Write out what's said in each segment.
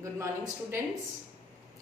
Good morning, students.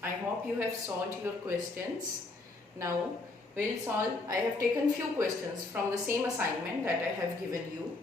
I hope you have solved your questions. Now we'll solve. I have taken few questions from the same assignment that I have given you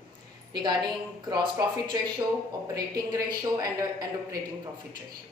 regarding gross profit ratio, operating ratio and operating profit ratio.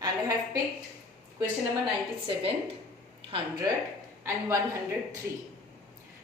And I have picked question number 97, 100 and 103,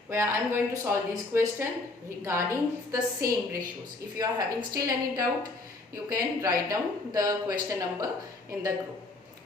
where I am going to solve this question regarding the same ratios. If you are having still any doubt, you can write down the question number in the group.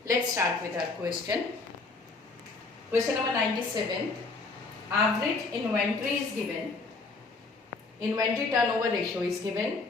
Let's start with our question. Question number 97. Average inventory is given. Inventory turnover ratio is given.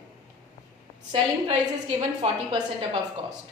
Selling price is given 40% above cost.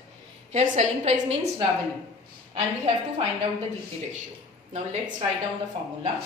Here selling price means revenue. And we have to find out the GP ratio. Now let's write down the formula.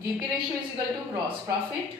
GP ratio is equal to gross profit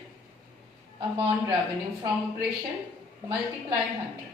upon revenue from operation multiply 100.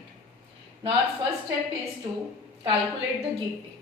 Now our first step is to calculate the GP,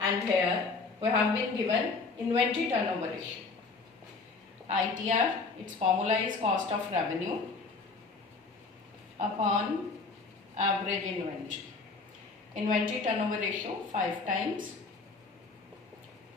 and here we have been given inventory turnover ratio. ITR, its formula is cost of revenue upon average inventory. Inventory turnover ratio 5 times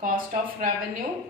cost of revenue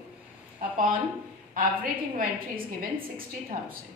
upon average inventory is given 60,000.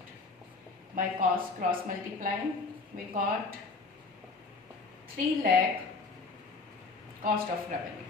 By cost cross multiplying, we got 3 lakh cost of revenue.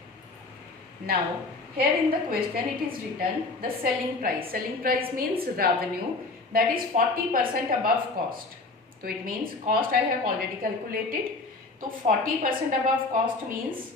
Now here in the question it is written the selling price. Selling price means revenue, that is 40% above cost. So it means cost I have already calculated. So 40% above cost means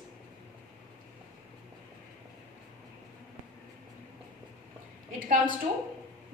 it comes to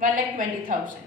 1,20,000.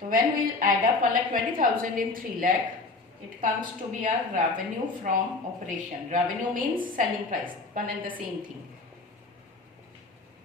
So when we will add up 1,20,000 in 3 lakh, it comes to be our revenue from operation. Revenue means selling price, one and the same thing.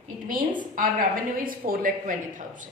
It means our revenue is 4,20,000.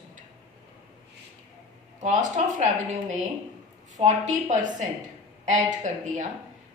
Cost of revenue में 40% add कर दिया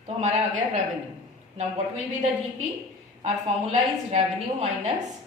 तो हमारा आ गया revenue. Now what will be the GP? Our formula is revenue minus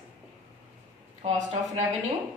cost of revenue.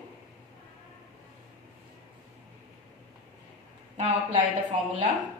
Now apply the formula.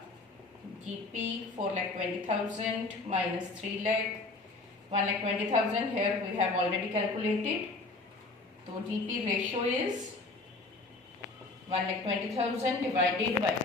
GP 4,20,000 minus 3 lakh 1,20,000. Here we have already calculated. So GP ratio is 1,20,000 divided by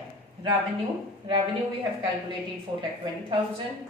revenue. Revenue we have calculated 4,20,000.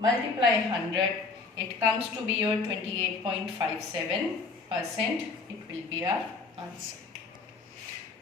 Multiply 100. It comes to be your 28.57%. It will be our answer.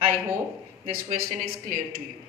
I hope this question is clear to you.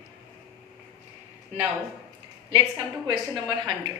Now let's come to question number 100.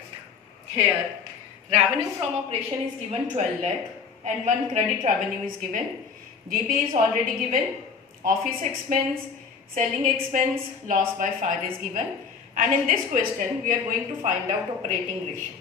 Here revenue from operation is given 12 lakh and one credit revenue is given. GP is already given. Office expense, selling expense, loss by fire is given. And in this question we are going to find out operating ratio.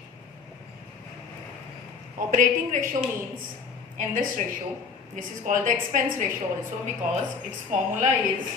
Operating ratio means in this ratio, this is called the expense ratio also because its formula is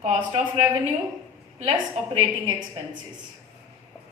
cost of revenue plus operating expenses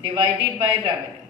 divided by revenue.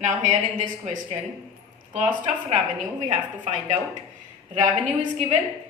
Now here in this question, cost of revenue we have to find out. Revenue is given,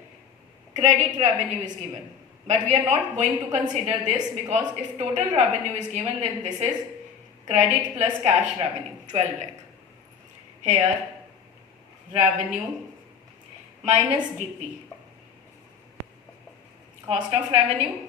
credit revenue is given. But we are not going to consider this because if total revenue is given, then this is credit plus cash revenue, 12 lakh. Here revenue minus GP. Cost of revenue,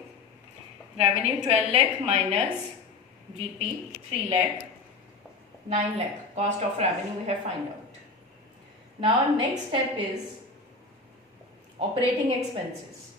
revenue 12 lakh minus GP 3 lakh, 9 lakh. Cost of revenue we have find out. Now next step is operating expenses.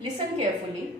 Listen carefully.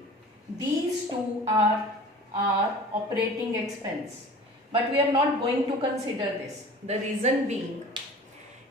These two are operating expense, but we are not going to consider this. The reason being,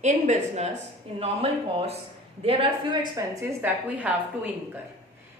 in business, in normal course, there are few expenses that we have to incur.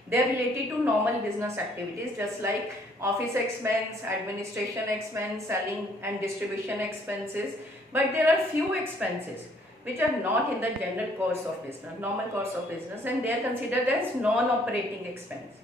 They are related to normal business activities, just like office expense, administration expense, selling and distribution expenses. But there are few expenses which are not in the general course of business, normal course of business, and they are considered as non-operating expense.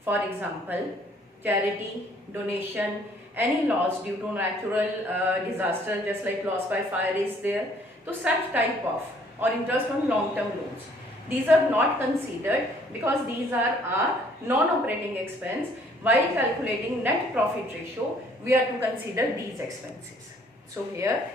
For example, charity, donation, any loss due to natural disaster, just like loss by fire is there. So such type of, or interest on long-term loans. these are not considered because these are our non-operating expense. While calculating net profit ratio, we are to consider these expenses. So here,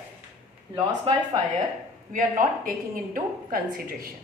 loss by fire, we are not taking into consideration.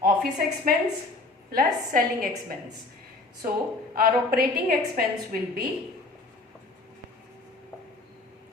Office expense plus selling expense. So our operating expense will be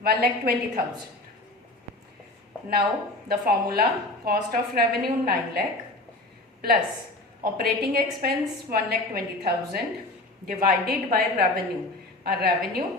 1,20,000. Now the formula, cost of revenue 9 lakh plus operating expense 1,20,000 divided by revenue. Our revenue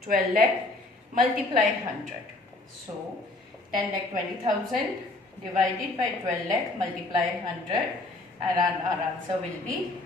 12 lakh multiply 100. So 10,20,000 divided by 12 lakh multiply 100, and our answer will be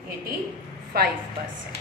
85%.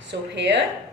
So here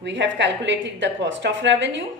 we have calculated the cost of revenue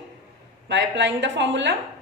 by applying the formula,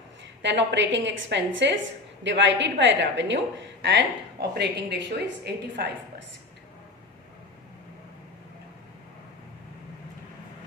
then operating expenses divided by revenue, and operating ratio is 85%.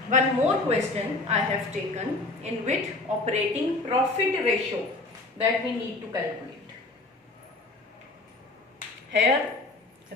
One more question I have taken in which operating profit ratio that we need to calculate. Here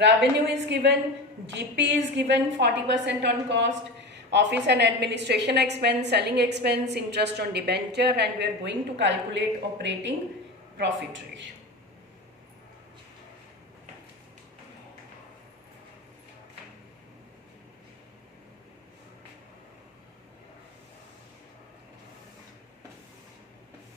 revenue is given, GP is given 40% on cost, office and administration expense, selling expense, interest on debenture, and we are going to calculate operating profit ratio.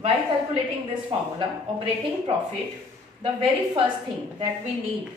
While calculating this formula, operating profit, the very first thing that we need,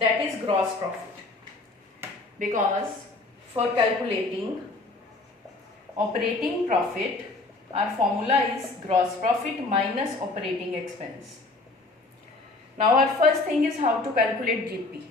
that is gross profit. Because for calculating operating profit, our formula is gross profit minus operating expense. Now our first thing is how to calculate GP.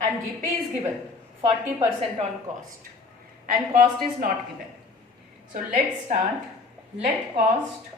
And GP is given 40% on cost, and cost is not given. So let's start. Let cost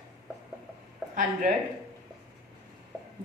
100,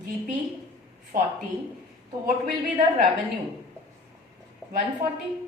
GP 40. So what will be the revenue? 140.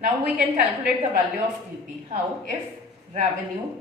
Now we can calculate the value of GP. How? If revenue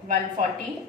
140,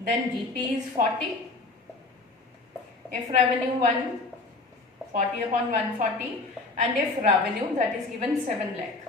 then GP is 40. If revenue 140 upon 140, and if revenue, that is given 7 lakh.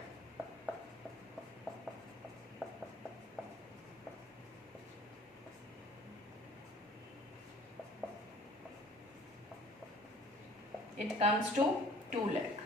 It comes to 2 lakh.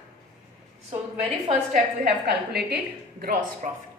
So very first step we have calculated gross profit.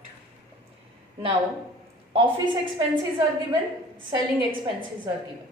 Now office expenses are given, selling expenses are given.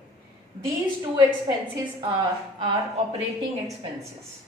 These two expenses are our operating expenses.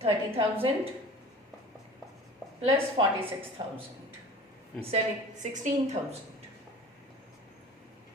30,000 plus 46,000, 16,000.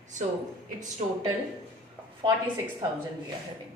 So it's total 46,000 we are having.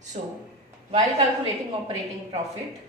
So while calculating operating profit,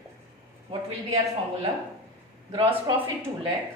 what will be our formula? Gross profit 2 lakh.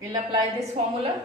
We'll apply this formula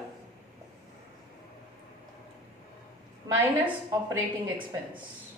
minus operating expense.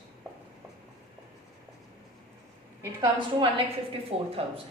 It comes to 1,54,000.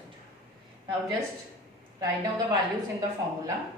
Now just write down the values in the formula.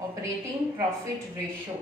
Operating profit ratio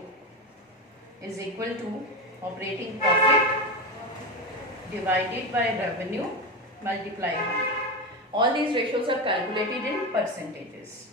is equal to operating profit divided by revenue multiply 100. All these ratios are calculated in percentages.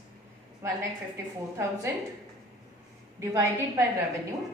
1,54,000 divided by revenue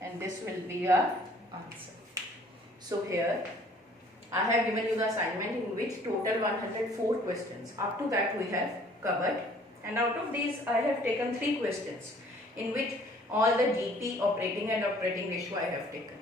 and this will be our answer. So here I have given you the assignment in which total 104 questions. Up to that we have covered, and out of these I have taken 3 questions in which all the GP, operating and operating ratio I have taken.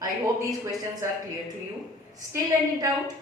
I hope these questions are clear to you. Still any doubt,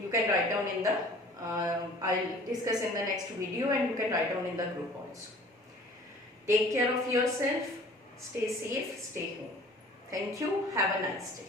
you can write down in the I'll discuss in the next video, and you can write down in the group also. Take care of yourself, stay safe, stay home. Thank you. Have a nice day.